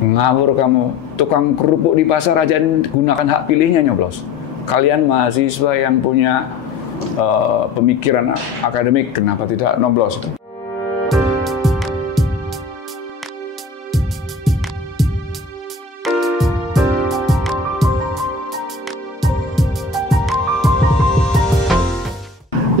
Ngawur kamu. Tukang kerupuk di pasar aja gunakan hak pilihnya nyoblos. Kalian mahasiswa yang punya pemikiran akademik, kenapa tidak nyoblos?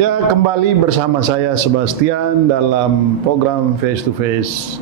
Ya, kembali bersama saya Sebastian dalam program Face to Face.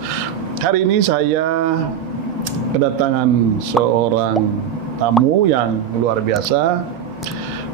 Hari ini saya kedatangan seorang tamu yang luar biasa.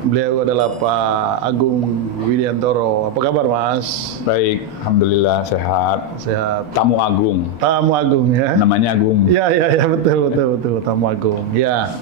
Beliau adalah Pak Agung Widiantoro. Apa kabar, Mas? Baik, alhamdulillah sehat. Sehat. Tamu Agung. Tamu Agung ya. Namanya Agung. Ya, betul Tamu Agung. Ya.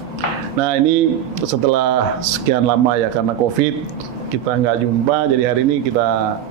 Nah, ini setelah sekian lama ya karena Covid kita nggak jumpa, jadi hari ini kita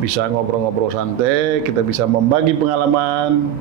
bisa ngobrol-ngobrol santai, kita bisa membagi pengalaman.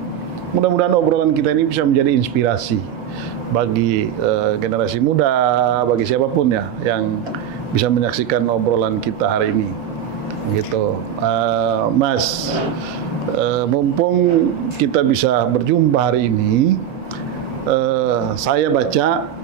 Mudah-mudahan obrolan kita ini bisa menjadi inspirasi bagi generasi muda, bagi siapapun ya yang bisa menyaksikan obrolan kita hari ini. Gitu, Mas. Mumpung kita bisa berjumpa hari ini, saya baca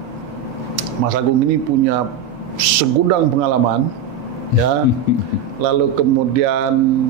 Mas Agung ini punya segudang pengalaman, ya, lalu kemudian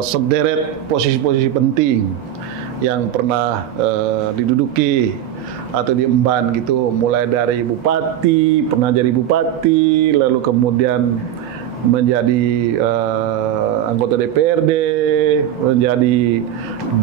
sederet posisi-posisi penting yang pernah diduduki atau diemban gitu, mulai dari bupati, pernah jadi bupati, lalu kemudian menjadi anggota DPRD, menjadi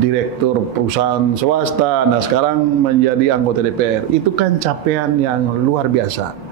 direktur perusahaan swasta, nah sekarang menjadi anggota DPR. Itu kan capaian yang luar biasa.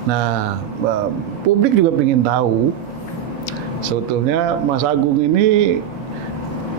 Nah, publik juga ingin tahu sebetulnya Mas Agung ini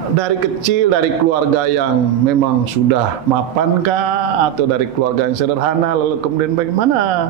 dari kecil, dari keluarga yang memang sudah mapan kah, atau dari keluarga yang sederhana, lalu kemudian bagaimana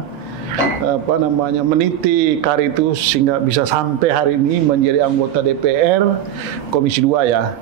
meniti karir itu sehingga bisa sampai hari ini menjadi anggota DPR Komisi 2 ya.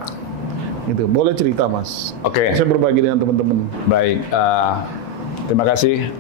Gitu. Boleh cerita, Mas? Oke. Saya berbagi dengan teman-teman. Baik, terima kasih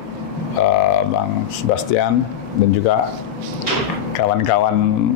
Bang Sebastian dan juga kawan-kawan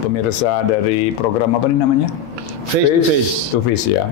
pemirsa dari program apa nih namanya? Face to Face ya.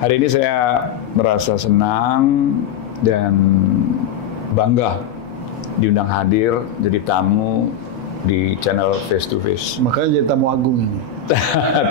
Hari ini saya merasa senang dan bangga diundang hadir jadi tamu di channel Face to Face. Makanya jadi tamu Agung ini.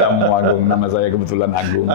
Tamu Agung, nama saya kebetulan Agung.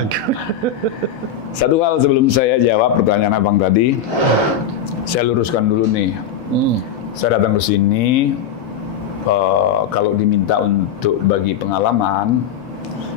Satu hal sebelum saya jawab pertanyaan abang tadi, saya luruskan dulu nih. Saya datang ke sini kalau diminta untuk bagi pengalaman,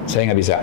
saya nggak bisa.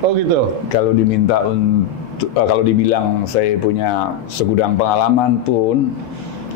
Oh gitu. Kalau diminta untuk, kalau dibilang saya punya segudang pengalaman pun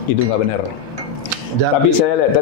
itu nggak benar. Tapi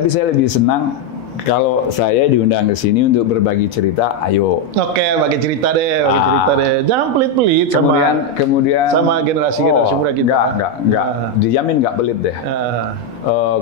saya lebih senang kalau saya diundang ke sini untuk berbagi cerita, ayo. Oke, bagi cerita deh, Jangan pelit-pelit kemudian sama generasi muda kita. Enggak. Dijamin nggak pelit deh.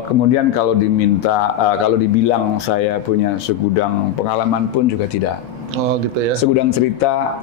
Kemudian kalau dibilang saya punya segudang pengalaman pun juga tidak. Oh gitu ya. Segudang cerita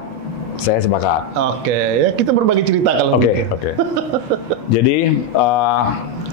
saya sepakat. Oke, ya kita berbagi cerita kalau gitu. Oke. Jadi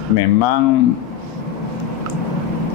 memang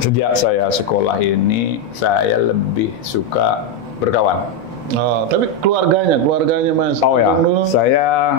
sejak saya sekolah ini, saya lebih suka berkawan. Oh, tapi keluarganya Mas. Oh ya, saya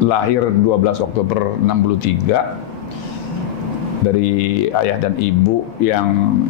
lahir 12 Oktober 63 dari ayah dan ibu yang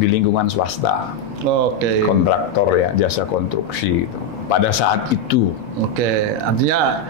di lingkungan swasta. Oke. Kontraktor ya, jasa konstruksi gitu. Pada saat itu. Oke, artinya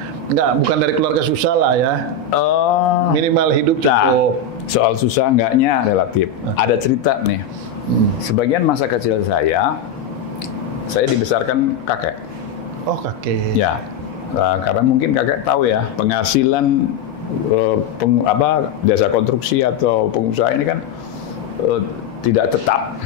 bukan dari keluarga susah lah ya. Minimal hidup cukup. Soal susah enggaknya relatif. Ada cerita nih. Sebagian masa kecil saya dibesarkan kakek. Oh kakek. Ya, karena mungkin kakek tahu ya penghasilan jasa konstruksi atau pengusaha ini kan tidak tetap.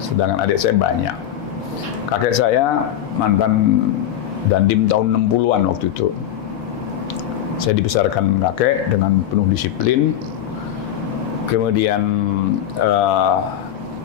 Sedangkan adik saya banyak. Kakek saya mantan dandim tahun 60-an waktu itu. Saya dibesarkan kakek dengan penuh disiplin. Kemudian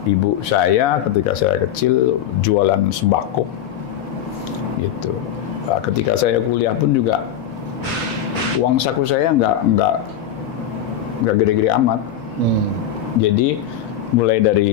ibu saya ketika saya kecil jualan sembako, gitu. Ketika saya kuliah pun juga uang saku saya nggak gede-gede amat. Jadi mulai dari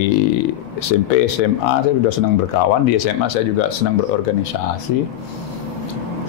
SMP, SMA saya sudah senang berkawan. Di SMA saya juga senang berorganisasi.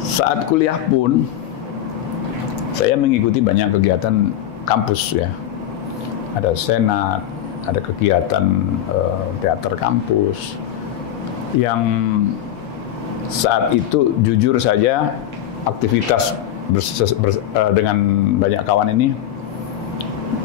saat kuliah pun saya mengikuti banyak kegiatan kampus ya. Ada senat, ada kegiatan teater kampus yang saat itu jujur saja aktivitas dengan banyak kawan ini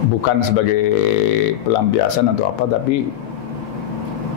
bukan sebagai pelampiasan atau apa, tapi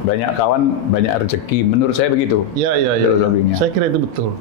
banyak kawan banyak rezeki. Menurut saya begitu. Iya. Saya kira itu betul.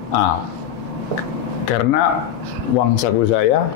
Karena uang saku saya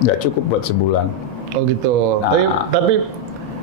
nggak cukup buat sebulan. Oh gitu. Tapi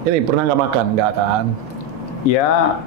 ini pernah nggak makan? Nggak kan? Ya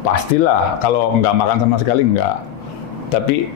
pastilah. Kalau nggak makan sama sekali nggak. Tapi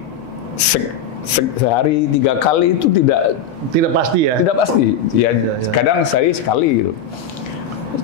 sehari 3 kali itu tidak pasti ya? Tidak pasti. Ya. Kadang sehari sekali gitu.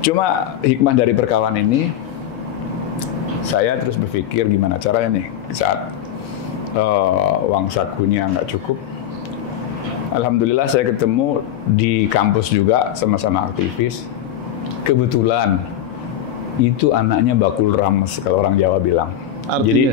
Cuma hikmah dari perkawan ini, saya terus berpikir gimana caranya nih saat uang sakunya nggak cukup. Alhamdulillah saya ketemu di kampus juga sama-sama aktivis. Kebetulan itu anaknya bakul rames kalau orang Jawa bilang. Artinya? Jadi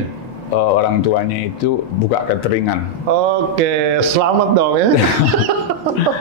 orang tuanya itu buka cateringan. Oke, selamat dong ya.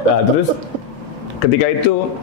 Nah, terus ketika itu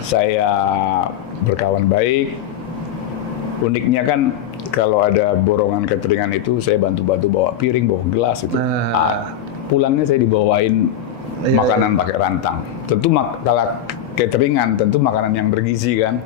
saya berkawan baik. Uniknya kan kalau ada borongan cateringan itu saya bantu-bantu bawa piring, bawa gelas itu. Pulangnya saya dibawain makanan pakai rantang. Tentu kalau cateringan tentu makanan yang bergizi kan.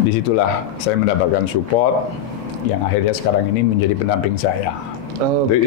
Disitulah saya mendapatkan support yang akhirnya sekarang ini menjadi pendamping saya. Oke.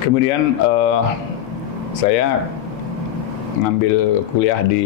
Kemudian saya ngambil kuliah di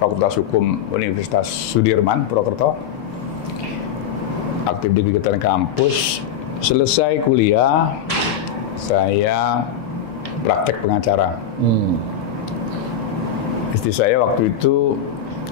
Fakultas Hukum Universitas Sudirman, Purwokerto. Aktif di kegiatan kampus. Selesai kuliah, saya praktek pengacara. Istri saya waktu itu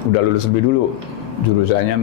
udah lulus lebih dulu, jurusannya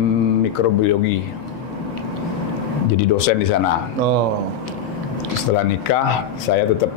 mikrobiologi. Jadi dosen di sana. Setelah nikah, saya tetap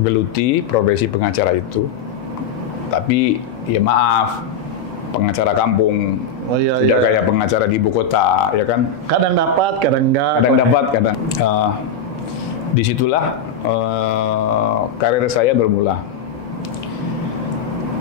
geluti profesi pengacara itu. Tapi ya maaf, pengacara kampung. Tidak kayak pengacara di ibu kota, ya kan? Kadang dapat, kadang enggak. Kadang dapat, kadang. Disitulah karir saya bermula.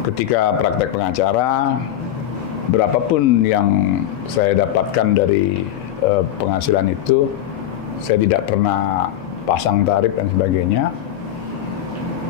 Ketika praktek pengacara, berapapun yang saya dapatkan dari penghasilan itu, saya tidak pernah pasang tarif dan sebagainya.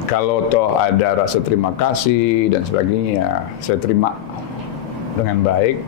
Kalau toh ada rasa terima kasih dan sebagainya, saya terima dengan baik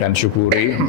dan syukuri.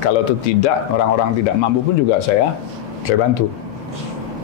Kalau itu tidak, orang-orang tidak mampu pun juga saya bantu.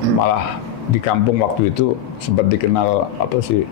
Malah di kampung waktu itu sempat dikenal apa sih,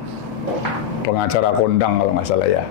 pengacara kondang kalau nggak salah ya,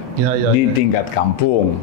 di tingkat kampung.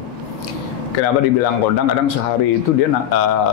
Kenapa dibilang kondang? Kadang sehari itu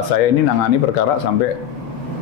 saya ini nangani perkara sampai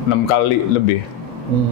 6 kali lebih.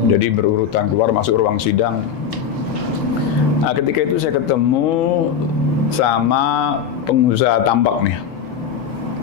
Jadi berurutan keluar masuk ruang sidang. Nah, ketika itu saya ketemu sama pengusaha tambak nih.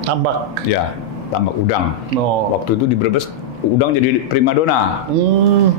Tambak? Ya, tambak udang. Waktu itu di Brebes udang jadi primadona.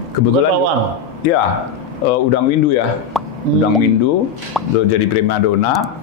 Kebetulan bawang. Ya, udang windu ya. Udang windu jadi primadona.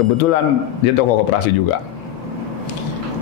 Kebetulan dia tokoh koperasi juga.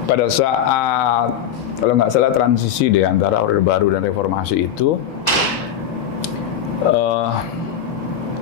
Pada saat kalau nggak salah transisi deh antara Orde Baru dan Reformasi itu,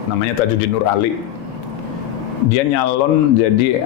namanya Tajuddin Nur Ali. Dia nyalon jadi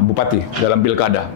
bupati dalam pilkada.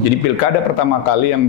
Jadi pilkada pertama kali yang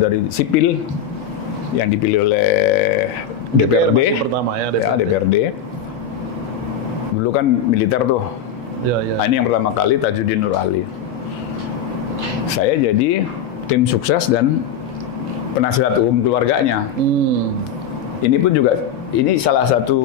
dari sipil yang dipilih oleh DPRD. Pertama ya, DPRD. Dulu kan militer tuh. Nah, ini yang pertama kali Tajuddin Nur Ali. Saya jadi tim sukses dan penasihat hukum keluarganya. Ini pun juga salah satu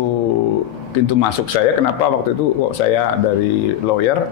pintu masuk saya. Kenapa waktu itu kok saya dari lawyer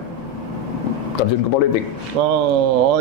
terjun ke politik?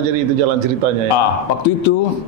Jadi itu jalan ceritanya ya. Waktu itu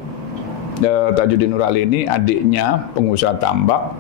Tajuddin Nur Ali ini adiknya pengusaha tambak,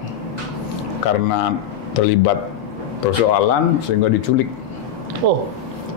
karena terlibat persoalan sehingga diculik.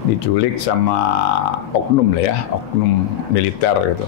Diculik sama oknum lah ya, oknum militer gitu.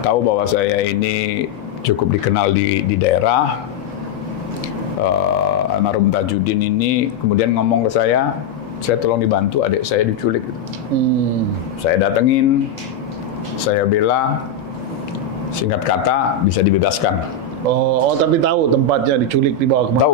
Tahu bahwa saya ini cukup dikenal di daerah. Almarhum Tajuddin ini kemudian ngomong ke saya tolong dibantu adik saya diculik gitu. Saya datengin, saya bela, Singkat kata bisa dibebaskan. Oh, tapi tahu tempatnya diculik dibawa kemana?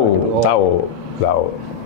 Tahu.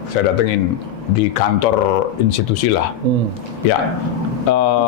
Saya datengin di kantor institusi lah. Ya,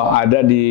ada di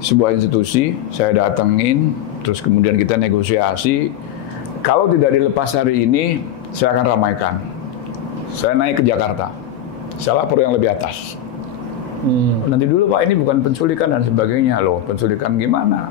sebuah institusi, saya datengin, terus kemudian kita negosiasi. Kalau tidak dilepas hari ini, saya akan ramaikan. Saya naik ke Jakarta, saya lapor yang lebih atas. Nanti dulu Pak, ini bukan penculikan dan sebagainya loh. Penculikan gimana?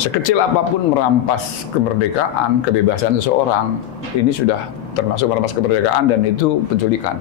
Sekecil apapun merampas kemerdekaan, kebebasan seseorang, ini sudah termasuk merampas kemerdekaan dan itu penculikan.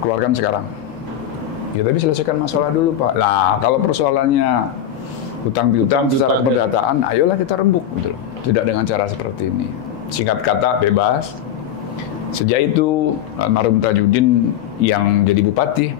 Keluarkan sekarang. Ya tapi selesaikan masalah dulu Pak. Nah kalau persoalannya hutang piutang secara keperdataan, ayolah kita rembuk gitu loh. Tidak dengan cara seperti ini. Singkat kata bebas. Sejak itu almarhum Tajudin yang jadi bupati,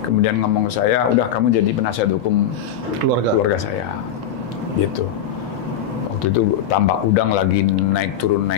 kemudian ngomong ke saya, udah kamu jadi penasihat hukum keluarga saya, gitu. Waktu itu tambak udang lagi naik turun.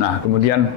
Nah kemudian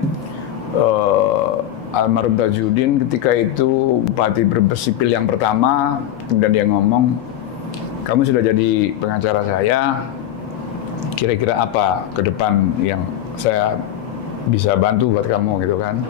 almarhum Tajudin ketika itu bupati Brebes sipil yang pertama, kemudian dia ngomong, kamu sudah jadi pengacara saya, kira-kira apa ke depan yang saya bisa bantu buat kamu gitu kan?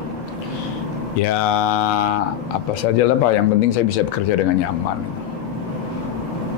Ya apa saja lah Pak, yang penting saya bisa bekerja dengan nyaman.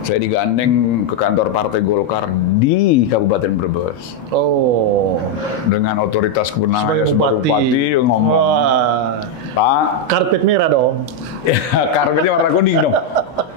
Saya digandeng ke kantor Partai Golkar di Kabupaten Brebes. Oh, dengan otoritas kewenangan sebagai bupati ngomong, wah. Pak, Karpet merah dong. Ya, karpetnya warna kuning dong.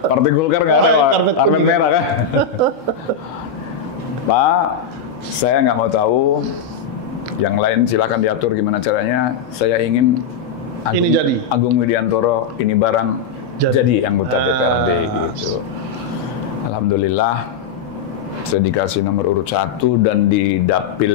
Partai Golkar nggak ada karpet merah kan? Pak, saya nggak mau tahu. Yang lain silakan diatur gimana caranya. Saya ingin Agung Widiantoro ini barang jadi anggota DPRD gitu. Alhamdulillah saya dikasih nomor urut 1 dan di dapil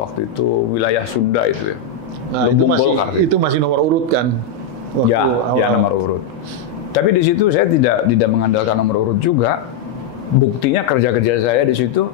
waktu itu wilayah Sunda itu ya. Nah, itu masih nomor urut kan? Ya nomor urut. Tapi di situ saya tidak mengandalkan nomor urut juga. Buktinya kerja saya di situ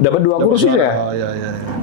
dapat 2 kursi saya.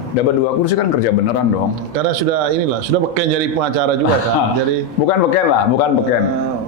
Dapat 2 kursi kan kerja beneran dong. Karena sudah beken jadi pengacara juga kan. Jadi bukan beken.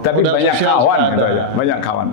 Tapi banyak kawan gitu aja. Banyak kawan.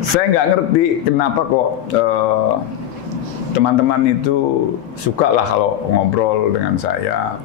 Saya nggak ngerti kenapa kok teman-teman itu suka lah kalau ngobrol dengan saya.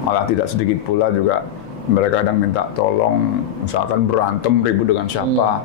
Malah tidak sedikit pula juga mereka kadang minta tolong, misalkan berantem ribut dengan siapa.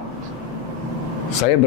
Saya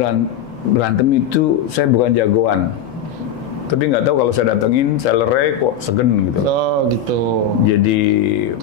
berantem itu saya bukan jagoan. Tapi nggak tahu kalau saya datengin, saya lerai kok segen gitu. Oh gitu. Jadi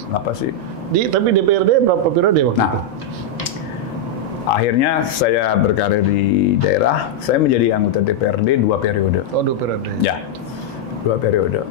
apa sih? Tapi DPRD berapa periode waktu itu? Akhirnya saya berkarir di daerah, saya menjadi anggota DPRD 2 periode. Oh 2 periode. Ya, 2 periode.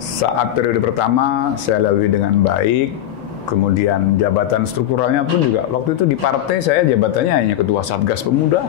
Saat periode pertama saya lalui dengan baik, kemudian jabatan strukturalnya pun juga. Waktu itu di partai saya jabatannya hanya ketua Satgas Pemuda,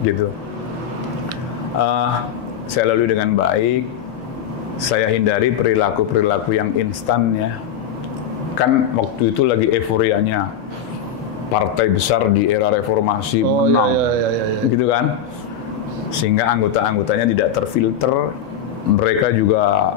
gitu. Saya lalui dengan baik, saya hindari perilaku-perilaku yang instan ya. Kan waktu itu lagi euforianya partai besar di era reformasi menang, gitu kan. Sehingga anggota-anggotanya tidak terfilter, mereka juga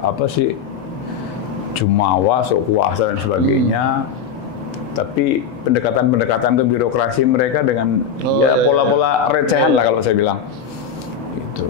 jumawa, sok kuasa dan sebagainya. Tapi pendekatan ke birokrasi mereka dengan pola-pola recehan lah kalau saya bilang. Gitu.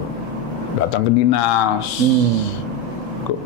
Datang ke dinas,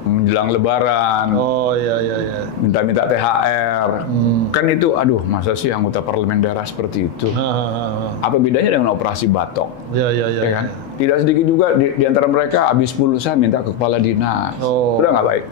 menjelang lebaran, minta-minta THR, kan itu, aduh masa sih anggota parlemen daerah seperti itu? Apa bedanya dengan operasi batok? Ya kan? Tidak sedikit juga di antara mereka habis pulsa minta ke kepala dinas, udah nggak baik.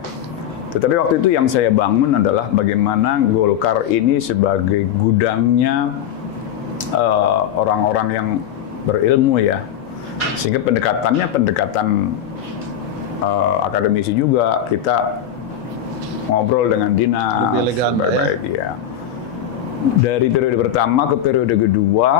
Tetapi waktu itu yang saya bangun adalah bagaimana Golkar ini sebagai gudangnya orang-orang yang berilmu ya. Sehingga pendekatan akademisi juga, kita ngobrol dengan dinas lebih elegan baik ya. Dari periode pertama ke periode kedua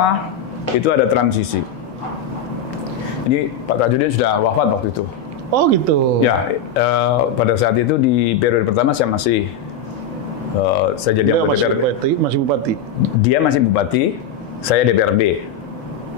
itu ada transisi. Ini Pak Tajudin sudah wafat waktu itu. Oh gitu. Ya, pada saat itu di periode pertama saya masih saya jadi anggota DPRD. Masih bupati. Dia masih bupati, saya DPRD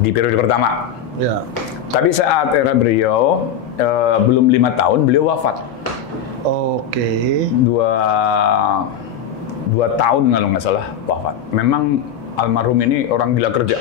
di periode pertama. Ya. Tapi saat era beliau belum 5 tahun beliau wafat. Oke. 2 tahun kalau nggak salah wafat. Memang almarhum ini orang gila kerja.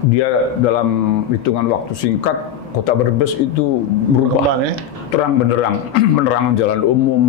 Dia dalam hitungan waktu singkat, kota Brebes itu berubah, Kembang, ya? terang benderang, penerangan jalan umum,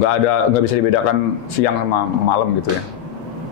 nggak bisa dibedakan siang sama malam gitu ya.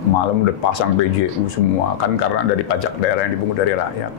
Malam udah pasang PJU semua, kan karena dari pajak daerah yang dipungut dari rakyat.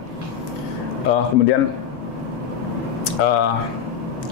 Kemudian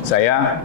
saya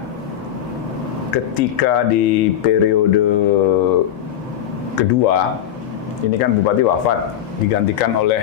ketika di periode kedua, ini kan bupati wafat, digantikan oleh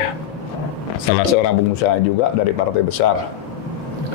salah seorang pengusaha juga dari partai besar.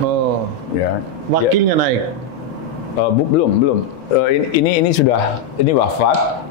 Oh, Ya, wakilnya naik. belum. Ini sudah, ini wafat.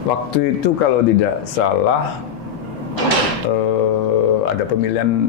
Waktu itu kalau tidak salah ada pemilihan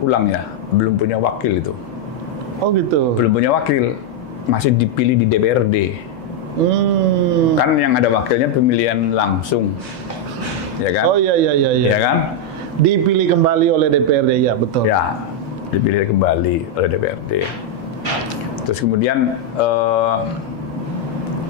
ulang ya, belum punya wakil itu. Oh gitu. Belum punya wakil, masih dipilih di DPRD. Kan yang ada wakilnya pemilihan langsung, ya kan? Oh iya. Ya kan? Dipilih kembali oleh DPRD, ya betul. Ya, dipilih kembali oleh DPRD. Terus kemudian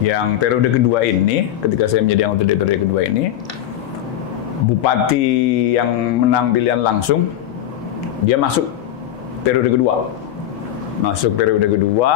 yang periode kedua ini, ketika saya menjadi anggota DPRD kedua ini, bupati yang menang pilihan langsung, dia masuk periode kedua. Masuk periode kedua,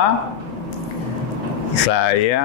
saya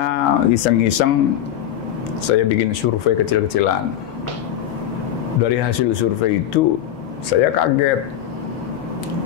iseng-iseng, saya bikin survei kecil-kecilan. Dari hasil survei itu, saya kaget.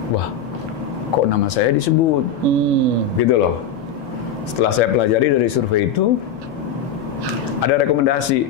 Wah, kok nama saya disebut? Gitu loh. Setelah saya pelajari dari survei itu, ada rekomendasi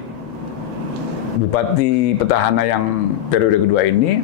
bupati petahana yang periode kedua ini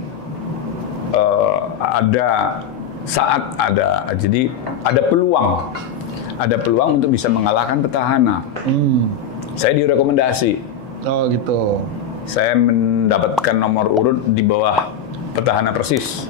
jadi ada peluang untuk bisa mengalahkan petahana. Saya direkomendasi. Oh gitu. Saya mendapatkan nomor urut di bawah petahana persis.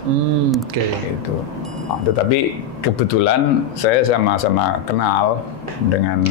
Oke. Gitu. Tetapi kebetulan saya sama-sama kenal dengan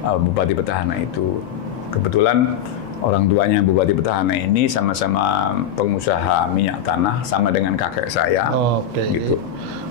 bupati petahana itu. Kebetulan orang tuanya bupati petahana ini sama-sama pengusaha minyak tanah, sama dengan kakek saya. Oke. Gitu.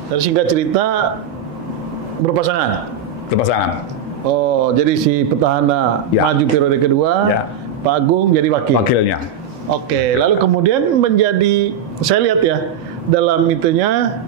Dan singkat cerita, berpasangan? Berpasangan. Oh, jadi si petahana maju periode kedua, Pak Agung jadi wakil. Wakilnya. Oke, lalu kemudian menjadi, saya lihat ya, dalam itunya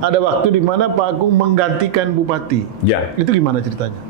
ada waktu di mana Pak Agung menggantikan bupati. Ya. Itu gimana ceritanya?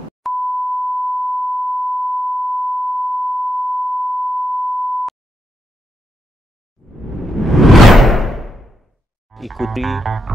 Ikuti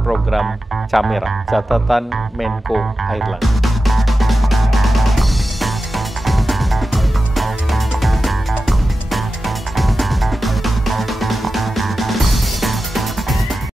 program Camera, catatan Menko Airlangga.